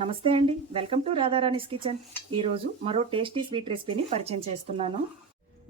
నమస్తే అండి, welcome to Radharani's kitchen. ఈరోజు మరో టేస్టీ స్వీట్ రెసిపీని పరిచయం చేస్తున్నాను.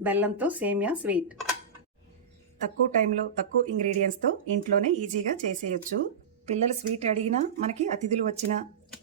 బెల్లంతో సేమియా స్వీట్. తక్కువ టైంలో తక్కువ ఇంగ్రీడియంట్స్తో ఇంట్లోనే ఈజీగా చేసేయచ్చు. పిల్లలు స్వీట్ అడిగినా, మనకి అతిథులు వచ్చినా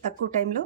తక్కువ టైంలో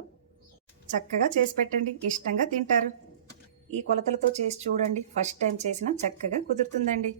చక్కగా చేసి పెట్టండి, ఇష్టంగా తింటారు. ఈ కొలతలతో చేసి చూడండి, ఫస్ట్ టైం చేసినా చక్కగా కుదురుతుందండి.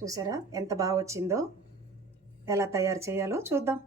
చూసారా ఎంత బాగా వచ్చిందో? ఎలా తయారు చేయాలో చూద్దాం.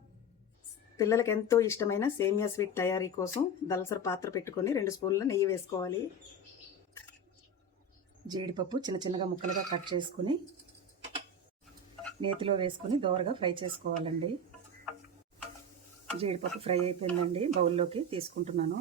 పిల్లలకి ఎంతో ఇష్టమైన సేమియా స్వీట్ తయారీ కోసం దలసర పాత్ర పెట్టుకొని 2 స్పూన్ల నెయ్యి వేసుకోవాలి. జీడిపప్పు చిన్న చిన్నగా ముక్కలుగా కట్ చేసుకుని నేతిలో వేసుకుని దోరగా ఫ్రై చేసుకోవాలండి. జీడిపప్పు ఫ్రై అయిపోయిందండి, బౌల్లోకి తీసుకుంటున్నాను.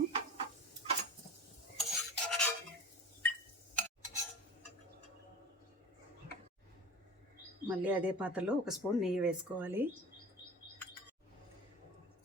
మళ్ళీ అదే పాత్రలో 1 స్పూన్ నెయ్యి వేసుకోవాలి.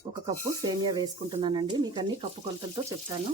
1 కప్పు సేమియా వేసుకుంటున్నానండి. మీకు అన్ని కప్పు కొలతలతో చెప్తాను.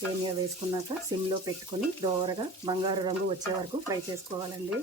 సేమియా వేసుకున్నాక సిమ్లో పెట్టుకొని దోరగా బంగారు రంగు వచ్చే వరకు ఫ్రై చేసుకోవాలండి.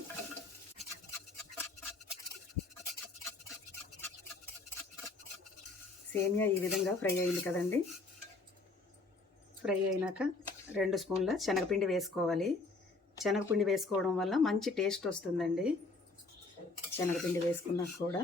సేమియా ఈ విధంగా ఫ్రై అయింది కదండి. ఫ్రై అయినాక 2 స్పూన్ల శనగపిండి వేసుకోవాలి. శనగపిండి వేసుకోవడం వల్ల మంచి టేస్ట్ వస్తుందండి. శనగపిండి వేసుకున్నాక కూడా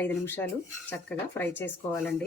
5 నిమిషాలు చక్కగా ఫ్రై చేసుకోవాలండి.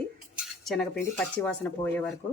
శనగపిండి పచ్చి వాసన పోయే వరకు.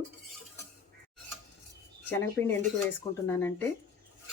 శనగపిండి ఎందుకు వేసుకుంటున్నానంటే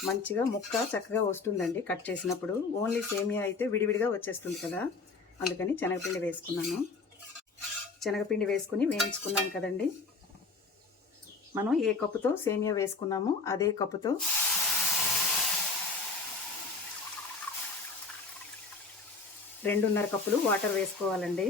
మంచిగా ముక్క చక్కగా వస్తుందండి కట్ చేసినప్పుడు. ఓన్లీ సేమియా అయితే విడివిడిగా వచ్చేస్తుంది కదా, అందుకని శనగపిండి వేసుకున్నాను. శనగపిండి వేసుకుని వేయించుకున్నాం కదండి. మనం ఏ కప్పుతో సేమియా వేసుకున్నామో అదే కప్పుతో 2.5 కప్పులు వాటర్ వేసుకోవాలండి.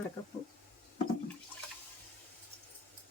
అరకప్పు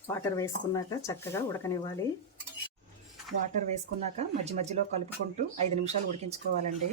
వాటర్ వేసుకున్నాక చక్కగా ఉడకనివ్వాలి. వాటర్ వేసుకున్నాక మధ్య మధ్యలో కలుపుకుంటూ 5 నిమిషాలు ఉడికించుకోవాలండి.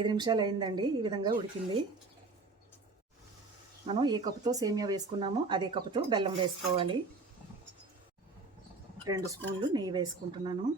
5 నిమిషాలు అయిందండి, ఈ విధంగా ఉడికింది. మనం ఏ కప్పుతో సేమియా వేసుకున్నామో అదే కప్పుతో బెల్లం వేసుకోవాలి. 2 స్పూన్లు నెయ్యి వేసుకుంటున్నాను.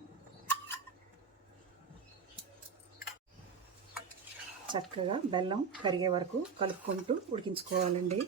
చక్కగా బెల్లం కరిగే వరకు కలుపుకుంటూ ఉడికించుకోవాలండి.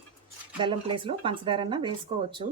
బెల్లం ప్లేస్లో పంచదారన్నా వేసుకోవచ్చు,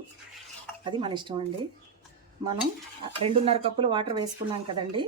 అది మన ఇష్టం అండి. మనం 2.5 కప్పులు వాటర్ వేసుకున్నాం కదండి.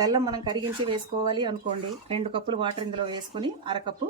బెల్లం మనం కరిగించి వేసుకోవాలి అనుకోండి, 2 కప్పులు వాటర్ ఇందులో వేసుకొని అరకప్పు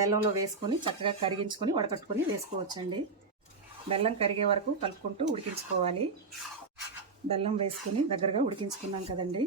బెల్లంలో వేసుకొని చక్కగా కరిగించుకొని వడకట్టుకొని వేసుకోవచ్చండి. బెల్లం కరిగే వరకు కలుపుకుంటూ ఉడికించుకోవాలి. బెల్లం వేసుకొని దగ్గరగా ఉడికించుకున్నాం కదండి.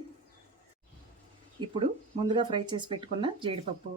ఇప్పుడు ముందుగా ఫ్రై చేసి పెట్టుకున్న జీడిపప్పు,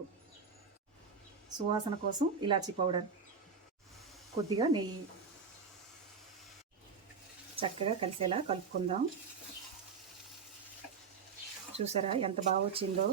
సువాసన కోసం ఇలాచీ పౌడర్, కొద్దిగా నెయ్యి చక్కగా కలిసేలా కలుపుకుందాం. చూసారా ఎంత బాగా వచ్చిందో?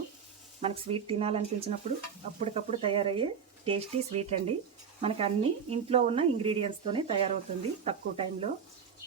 మనకు స్వీట్ తినాలనిపించినప్పుడు అప్పటికప్పుడు తయారయ్యే టేస్టీ స్వీట్ అండి. మనకు అన్నీ ఇంట్లో ఉన్న ఇంగ్రీడియంట్స్తోనే తయారవుతుంది తక్కువ టైంలో.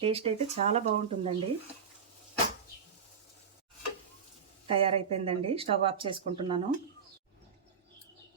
టేస్ట్ అయితే చాలా బాగుంటుందండి. తయారైపోయిందండి, స్టవ్ ఆఫ్ చేసుకుంటున్నాను.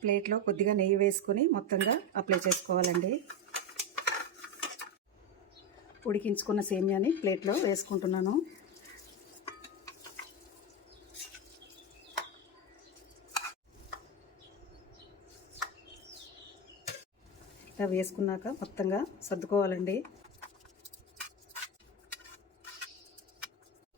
ప్లేట్లో కొద్దిగా నెయ్యి వేసుకొని మొత్తంగా అప్లై చేసుకోవాలండి. ఉడికించుకున్న సేమియాని ప్లేట్లో వేసుకుంటున్నాను. ఇలా వేసుకున్నాక మొత్తంగా సర్దుకోవాలండి.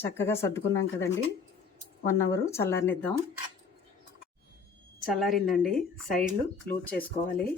చక్కగా సర్దుకున్నాం కదండి. 1 అవర్ చల్లారనిద్దాం. చల్లారిందండి, సైడ్లు లూజ్ చేసుకోవాలి.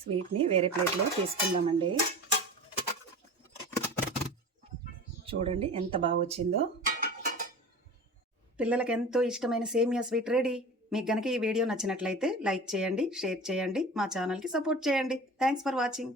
స్వీట్ని వేరే ప్లేట్లో తీసుకుందామండి. చూడండి ఎంత బాగా వచ్చిందో. పిల్లలకి ఎంతో ఇష్టమైన సేమియా స్వీట్ రెడీ. మీకు గనక ఈ వీడియో నచ్చినట్లయితే లైక్ చేయండి, షేర్ చేయండి, మా ఛానల్కి సపోర్ట్ చేయండి. Thanks for watching.